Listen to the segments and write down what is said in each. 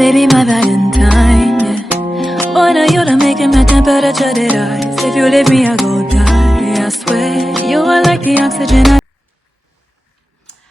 baby, my Valentine, yeah. Boy, now you're making my temperature rise. If you leave me, I go die. I swear, you are like the oxygen.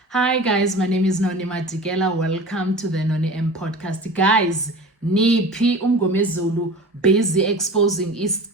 Hi guys, my name is Noni Madikela. Welcome to the Noni M podcast. Guys, Niphi Umgomezulu busy exposing his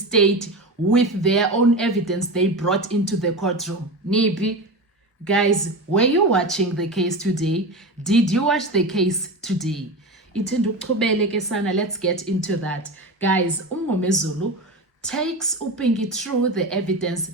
state with their own evidence they brought into the courtroom. Niphi, guys, were you watching the case today? Did you watch the case today? Let's get into that. Guys, Umgomezulu takes Upingi through the evidence.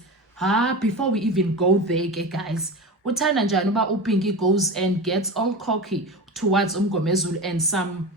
Before we even go there, guys. Uthanda njani uba Upingi goes and gets all cocky towards Umgomezulu and some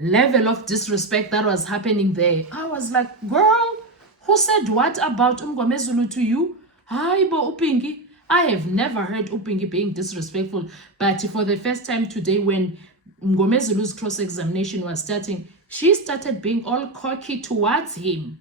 level of disrespect that was happening there. I was like, girl, who said what about Umgomezulu to you? Hi, bo Upingi. I have never heard Upingi being disrespectful, but for the first time today when Umgomezulu's cross-examination was starting, she started being all cocky towards him.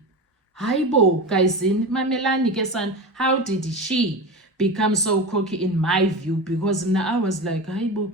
Hi, bo, guys, in Mamelani Gesan, how did she become so cocky in my view? Because now I was like, hi, bo,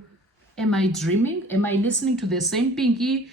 am I dreaming? Am I listening to the same Pinky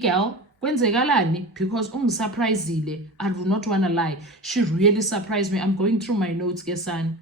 girl? Kwenzekalani? Because ungisurprisile. I do not want to lie. She really surprised me. I'm going through my notes, Gesan.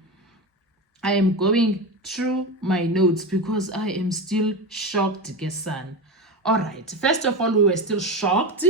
I am going through my notes because I am still shocked, Gesan. All right. First of all, we were still shocked.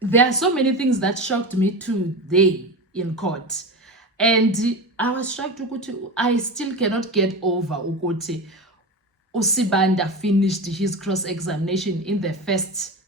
There are so many things that shocked me today in court. And I was shocked ukuthi I still cannot get over ukuthi Usibanda finished his cross-examination in the first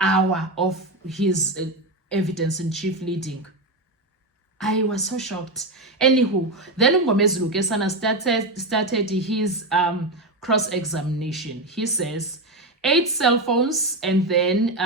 hour of his evidence in chief leading. I was so shocked. Anywho, then Umgomezulu Kesana started his cross-examination. He says 8 cell phones and then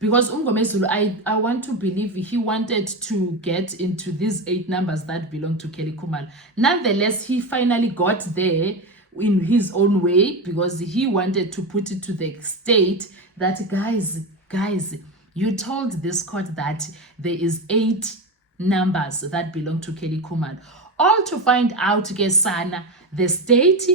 because Umgomezulu, I want to believe he wanted to get into these 8 numbers that belong to Kelly Khumalo. Nonetheless, he finally got there in his own way because he wanted to put it to the state that guys, you told this court that there is 8 numbers that belong to Kelly Khumalo. All to find out, Gesana, the state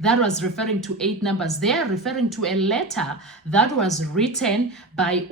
that was referring to 8 numbers, they are referring to a letter that was written by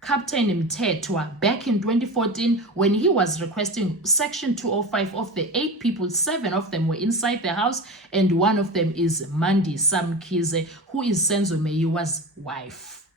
Captain Mtetwa back in 2014 when he was requesting Section 205 of the 8 people. 7 of them were inside the house and one of them is Mandi Samkize, who is Senzo Meyiwa's wife.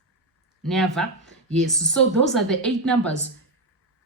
Never. Yes, so those are the 8 numbers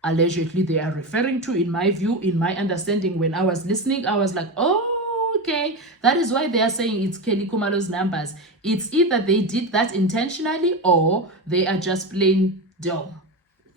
allegedly they are referring to. In my view, in my understanding, when I was listening, I was like, oh, okay, that is why they are saying it's Kelly Khumalo's numbers. It's either they did that intentionally or they are just plain dumb,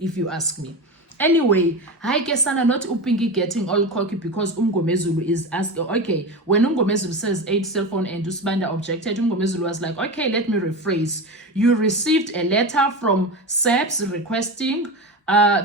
if you ask me. Anyway, I guess I'm not Upingi getting all cocky because Umgomezulu is asking, okay, when Umgomezulu says 8 cell phone and Usibanda objected, Umgomezulu was like, okay, let me rephrase. You received a letter from SEPS requesting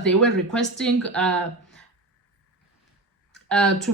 they were requesting to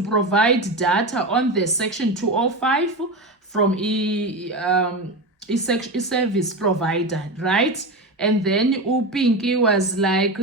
provide data on the Section 205 from a service provider, right? And then Upingi was like,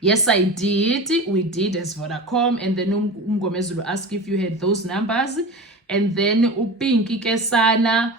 yes, I did. We did as Vodacom. And then Umgomezulu asked if you had those numbers. And then Upingi Kesana,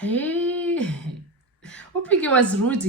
hey, Upingi was rude,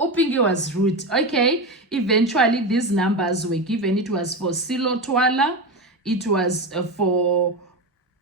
Upingi was rude. Okay, eventually these numbers were given. It was for Silo Twala, it was for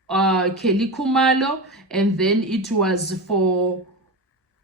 Kelly Khumalo, and then it was for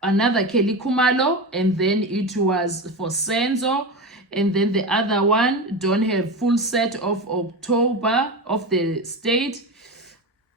another Kelly Khumalo, and then it was for Senzo, and then the other one don't have full set of October of the state.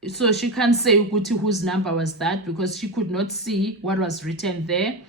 So she can't say whose number was that because she could not see what was written there.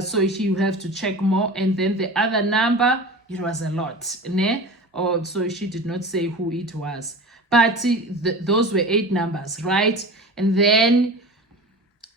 So you have to check more. And then the other number, it was a lot. Ne? Oh, so she did not say who it was. But those were 8 numbers, right? And then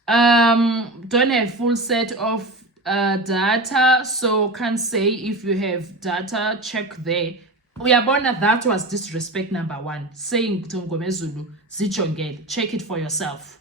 don't have full set of data. So can't say if you have data, check there. Uyabona, that was disrespect number 1. Saying to Umgomezulu, zichongele, check it for yourself.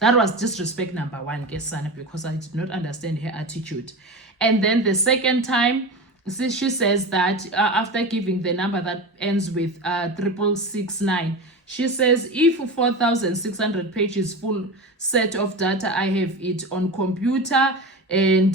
That was disrespect number 1, Gesana, because I did not understand her attitude. And then the second time, she says that after giving the number that ends with 6669, She says, if 4,600 pages full set of data, I have it on computer. And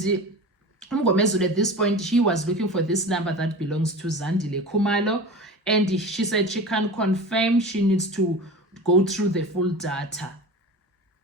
Umgomezulu at this point, she was looking for this number that belongs to Zandile Khumalo. And she said she can't confirm, she needs to go through the full data.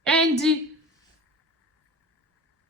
And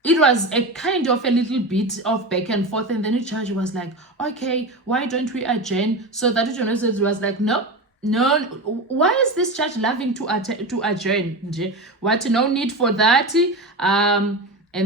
it was a kind of a little bit of back and forth, and then the judge was like, okay, why don't we adjourn? So that it was like, no, why is this judge loving to adjourn? What, no need for that. And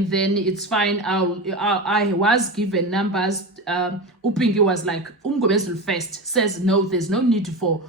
then it's fine. I was given numbers. Upingi was like, Umgomezulu first says, no, there's no need for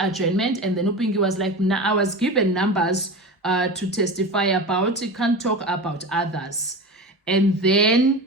adjournment. And then Upingi was like, nah, I was given numbers to testify about. You can't talk about others. And then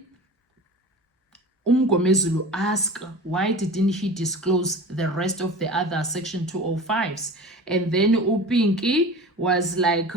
Umgomezulu asked, why didn't he disclose the rest of the other Section 205s? And then Upingi was like,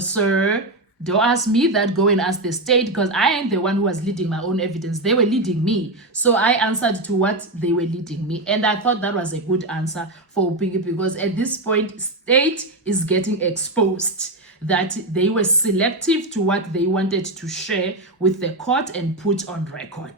sir, don't ask me that, go and ask the state, because I ain't the one who was leading my own evidence. They were leading me. So I answered to what they were leading me. And I thought that was a good answer for Upingi, because at this point, state is getting exposed, that they were selective to what they wanted to share with the court and put on record.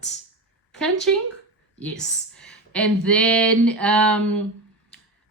Catching? Yes. And then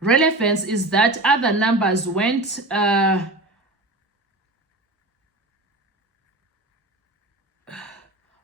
relevance is that other numbers went...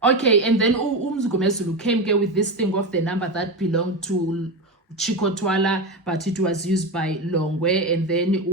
Okay, and then Umgomezulu came here with this thing of the number that belonged to Chikotwala, but it was used by Longwe. And then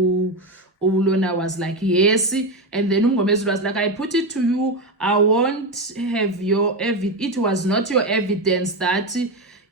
Ulona was like, yes. And then Umgomezulu was like, I put it to you, I won't have your evidence. It was not your evidence that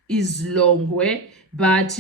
is Longwe, but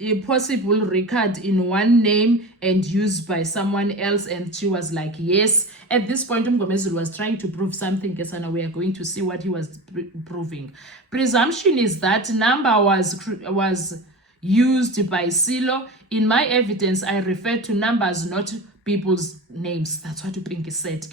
a possible record in one name and used by someone else. And she was like, yes. At this point, Umgomezulu was trying to prove something. Kesana, we are going to see what he was proving. Presumption is that number was used by Silo. In my evidence, I refer to numbers, not people's names. That's what Upingi said.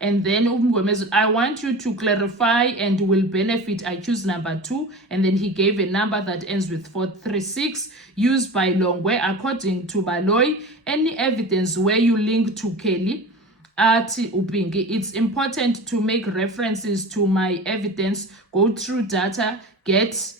And then Umgomezulu, I want you to clarify and will benefit. I choose number 2. And then he gave a number that ends with 436 used by Longwe. According to Baloyi, any evidence where you link to Kelly at Upingi, it's important to make references to my evidence, go through data, get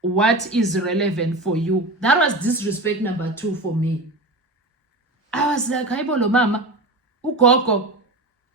what is relevant for you. That was disrespect number 2 for me. I was like, Haibolo mama, ukoko.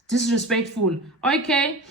Disrespectful. Okay.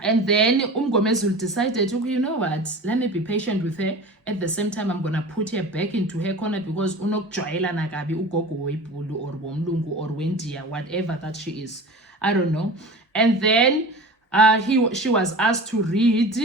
And then Umgomezulu decided, okay, you know what, let me be patient with her. At the same time, I'm gonna put her back into her corner, because unokujwayela nagabi ugogo weBhulu or womlungu or wendia, whatever that she is, I don't know. And then she was asked to read,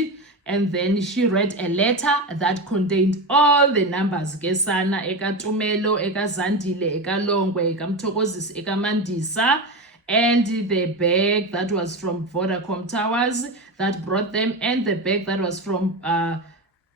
and then she read a letter that contained all the numbers. Gesana, Eka Tumelo, Eka Zandile, Eka Longwe, Eka Mthokozisi, Eka Mandisa. And the bag that was from Vodacom Towers that brought them, and the bag that was from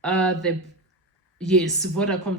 Vodacom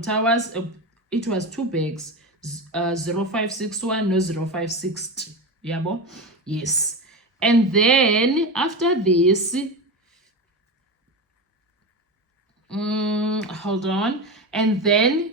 Towers. It was 2 bags, 0561 no 0563. Yabo? Yes. And then after this, hold on. And then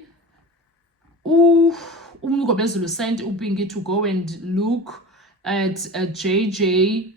Umgomezulu sent Upingi to go and look at JJ.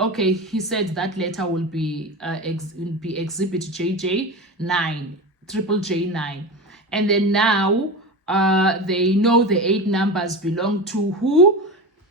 Okay, he said that letter will be exhibit JJ9, triple J9. And then now they know the 8 numbers belong to who?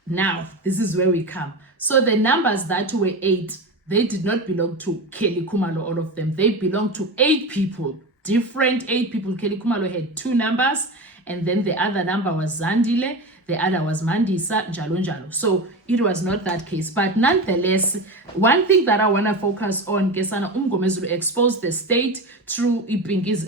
Now, this is where we come. So the numbers that were 8, they did not belong to Kelly Khumalo, all of them. They belong to 8 people, different 8 people. Kelly Khumalo had 2 numbers, and then the other number was Zandile, the other was Mandisa, njalo njalo. So it was not that case. But nonetheless, one thing that I want to focus on, Kesana, Umgomezulu exposed the state through Upingi's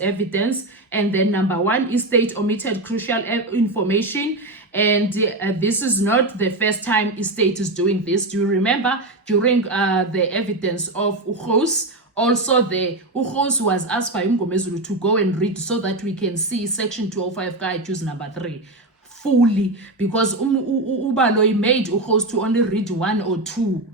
evidence. And then number 1 is state omitted crucial information. And this is not the first time state is doing this. Do you remember during the evidence of Ukhos? Also, the Ukhos was asked by Umgomezulu to go and read so that we can see Section 205 guide choose number 3 fully, because Baloyi made Ukhos to only read 1 or 2,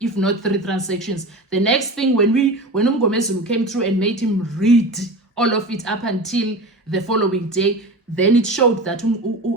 if not 3 transactions. The next thing, when Umgomezulu came through and made him read all of it up until the following day. Then it showed that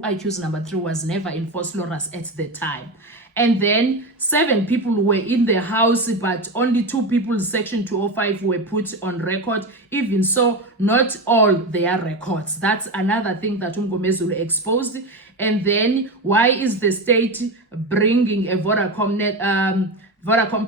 accused number 3 was never in Vosloorus at the time. And then 7 people were in the house, but only 2 people, section 205, were put on record. Even so, not all their records. That's another thing that Mngomezulu exposed. And then, why is the state bringing a Vodacom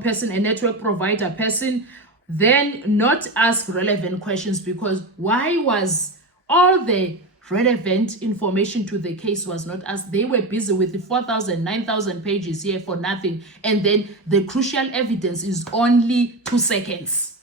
person, a network provider person, then not ask relevant questions? Because why was all the relevant information to the case was not asked? They were busy with the 4,000, 9,000 pages here for nothing. And then the crucial evidence is only 2 seconds.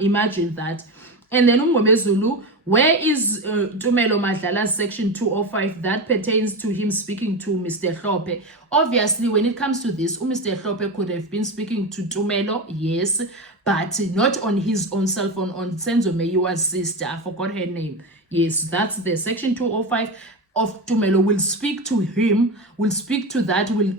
Imagine that. And then Mngomezulu, where is Tumelo Madlala's section 205 that pertains to him speaking to Mr. Hlophe? Obviously, when it comes to this, Mr. Hlophe could have been speaking to Tumelo, yes, but not on his own cell phone, on Senzo Meyiwa's sister. I forgot her name. Yes, that's the section 205 of Tumelo will speak to him, will speak to that, will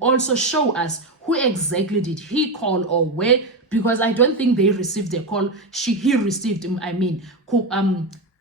also show us who exactly did he call or where, because I don't think they received a call. He received,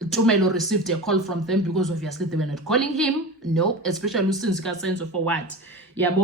Tumelo received a call from them, because obviously they were not calling him. No, especially since Senzo for what? Yeah,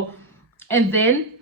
and then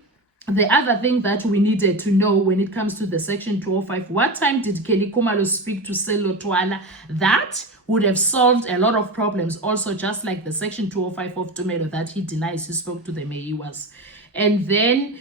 the other thing that we needed to know when it comes to the section 205, what time did Kelly Khumalo speak to Sello Twala? That would have solved a lot of problems also, just like the section 205 of Tumelo that he denies he spoke to the Meyiwas. And then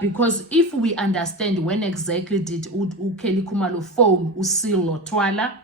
because if we understand when exactly did Kelly Khumalo phone Sello Twala,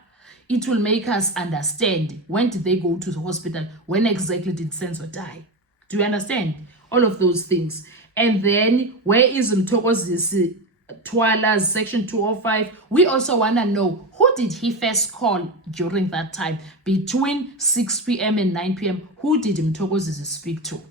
it will make us understand when did they go to the hospital, when exactly did Senzo die. Do you understand? All of those things. And then where is Mthokozisi Twala's section 205? We also want to know, who did he first call during that time? Between 6 p.m. and 9 p.m., who did Mthokozisi speak to?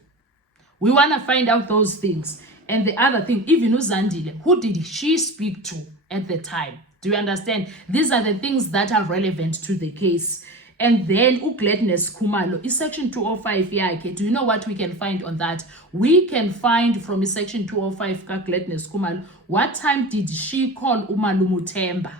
We want to find out those things. And the other thing, even Uzandile, who did she speak to at the time? Do you understand? These are the things that are relevant to the case. And then Gladness Khumalo is section 205 yakhe. Do you know what we can find on that? We can find from section 205 ka Gladness Khumalo, what time did she call Umalumu Themba?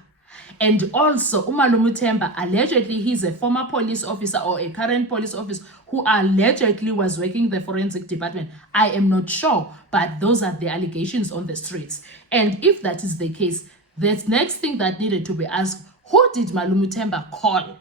And also Umalumu Themba, allegedly he's a former police officer or a current police officer who allegedly was working in the forensic department. I am not sure, but those are the allegations on the streets. And if that is the case, the next thing that needed to be asked, who did Malumu Themba call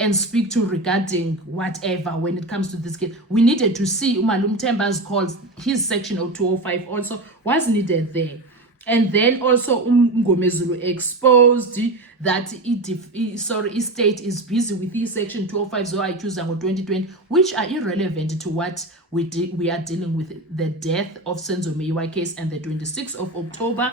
and speak to regarding whatever when it comes to this case? We needed to see Umalumu Themba's calls. His section of 205 also was needed there. And then also Mngomezulu exposed that state is busy with his section 205 Zoayichuza ngo 2020, which are irrelevant to what we are dealing with, the death of Senzo Meyiwa case and the 26th of October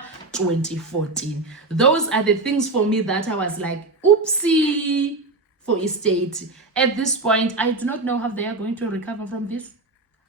2014. Those are the things for me that I was like, oopsie, for estate. At this point, I do not know how they are going to recover from this.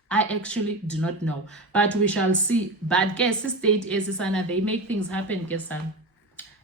I actually do not know, but we shall see. But guess state is Sana, they make things happen, guess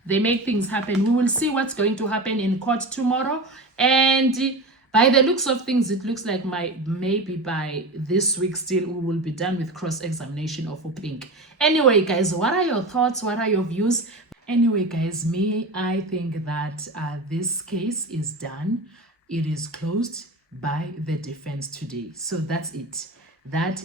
they make things happen. We will see what's going to happen in court tomorrow. And by the looks of things, it looks like maybe by this week still we will be done with cross-examination of Upink. Anyway, guys, what are your thoughts? What are your views? Anyway, guys, I think that this case is done. It is closed by the defense today. So that's it. That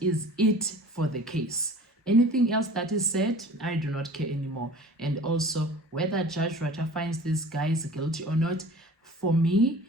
is it for the case. Anything else that is said, I do not care anymore. And also, whether Judge Ratha finds these guys guilty or not, for me,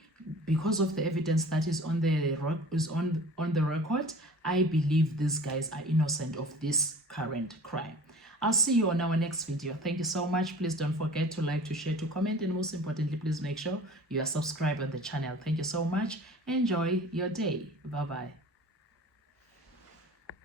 because of the evidence that is on the record, I believe these guys are innocent of this current crime. I'll see you on our next video. Thank you so much. Please don't forget to like, to share, to comment, and most importantly, please make sure you are subscribed on the channel. Thank you so much. Enjoy your day. Bye-bye.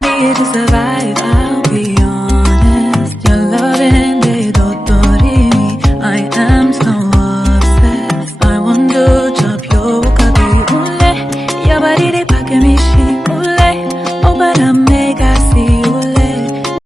Need to survive.